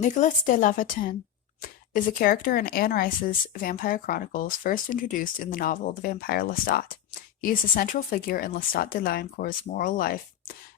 Nicolas de Lenfent is a character in Anne Rice's Vampire Chronicles, first introduced in the novel The Vampire Lestat. He is a central figure in Lestat de Liancourt's moral life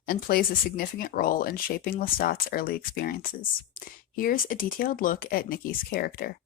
and plays a significant role in shaping Lestat's early experiences. Here's a detailed look at Nicky's character.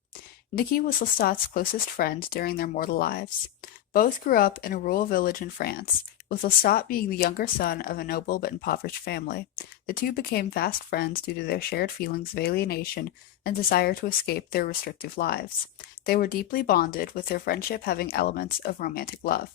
Nicky was Lestat's closest friend during their mortal lives. Both grew up in a rural village in France, with Lestat being the younger son of a noble but impoverished family. The two became fast friends due to their shared feelings of alienation and desire to escape their restrictive lives. They were deeply bonded, with their friendship having elements of romantic love.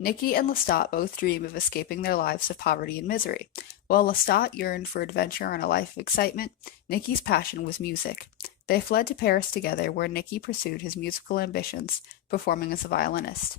Nicky and Lestat both dream of escaping their lives of poverty and misery. While Lestat yearned for adventure and a life of excitement, Nicky's passion was music. They fled to Paris together, where Nicky pursued his musical ambitions, performing as a violinist.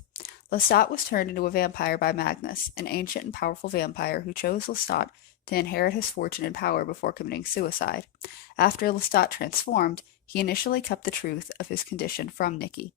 Lestat was turned into a vampire by Magnus, an ancient and powerful vampire who chose Lestat to inherit his fortune and power before committing suicide. After Lestat transformed, he initially kept the truth of his condition from Nicky.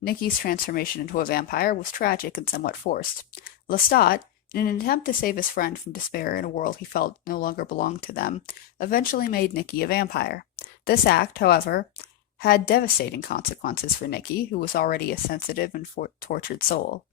Nicky's transformation into a vampire was tragic and somewhat forced. Lestat, in an attempt to save his friend from despair in a world he felt no longer belonged to them, eventually made Nicky a vampire. This act, however, had devastating consequences for Nicky, who was already a sensitive and tortured soul.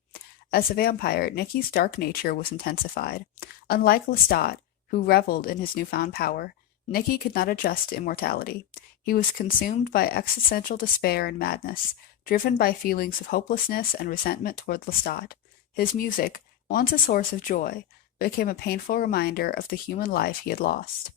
As a vampire, Nicky's dark nature was intensified. Unlike Lestat, who reveled in his newfound power, Nicky could not adjust to immortality. He was consumed by existential despair and madness, driven by feelings of hopelessness and resentment toward Lestat. His music, once a source of joy, became a painful reminder of the human life he had lost.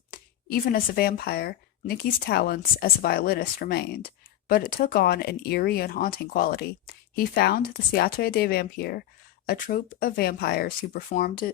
Even as a vampire, Nicky's talents as a violinist remained, but it took on an eerie and haunting quality. He found the Théâtre des Vampires, a troupe of vampires who performed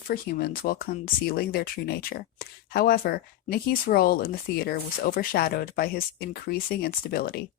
for humans while concealing their true nature. However, Nicky's role in the theater was overshadowed by his increasing instability.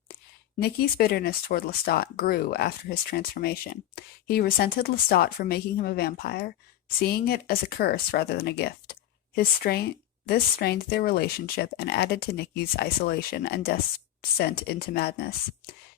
Nicky's bitterness toward Lestat grew after his transformation. He resented Lestat for making him a vampire, seeing it as a curse rather than a gift. This strained their relationship and added to Nicky's isolation and descent into madness.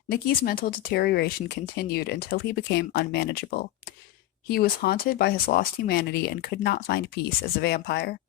Nicky's mental deterioration continued until he became unmanageable. He was haunted by his lost humanity and could not find peace as a vampire.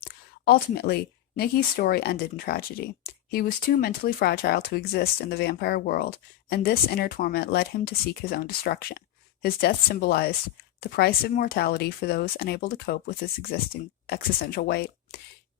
Ultimately, Nicky's story ended in tragedy. He was too mentally fragile to exist in the vampire world, and this inner torment led him to seek his own destruction. His death symbolized the price of mortality for those unable to cope with this existing existential weight.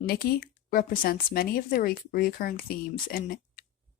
Nicky represents many of the recurring themes in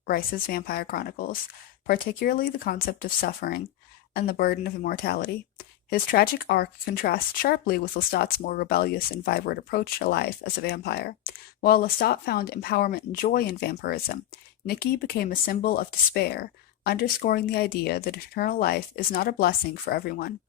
Rice's Vampire Chronicles, particularly the concept of suffering and the burden of immortality. His tragic arc contrasts sharply with Lestat's more rebellious and vibrant approach to life as a vampire. While Lestat found empowerment and joy in vampirism, Nicky became a symbol of despair, underscoring the idea that eternal life is not a blessing for everyone.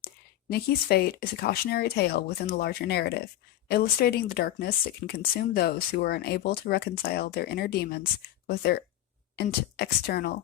Nicky's fate is a cautionary tale within the larger narrative, illustrating the darkness that can consume those who are unable to reconcile their inner demons with their eternal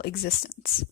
existence.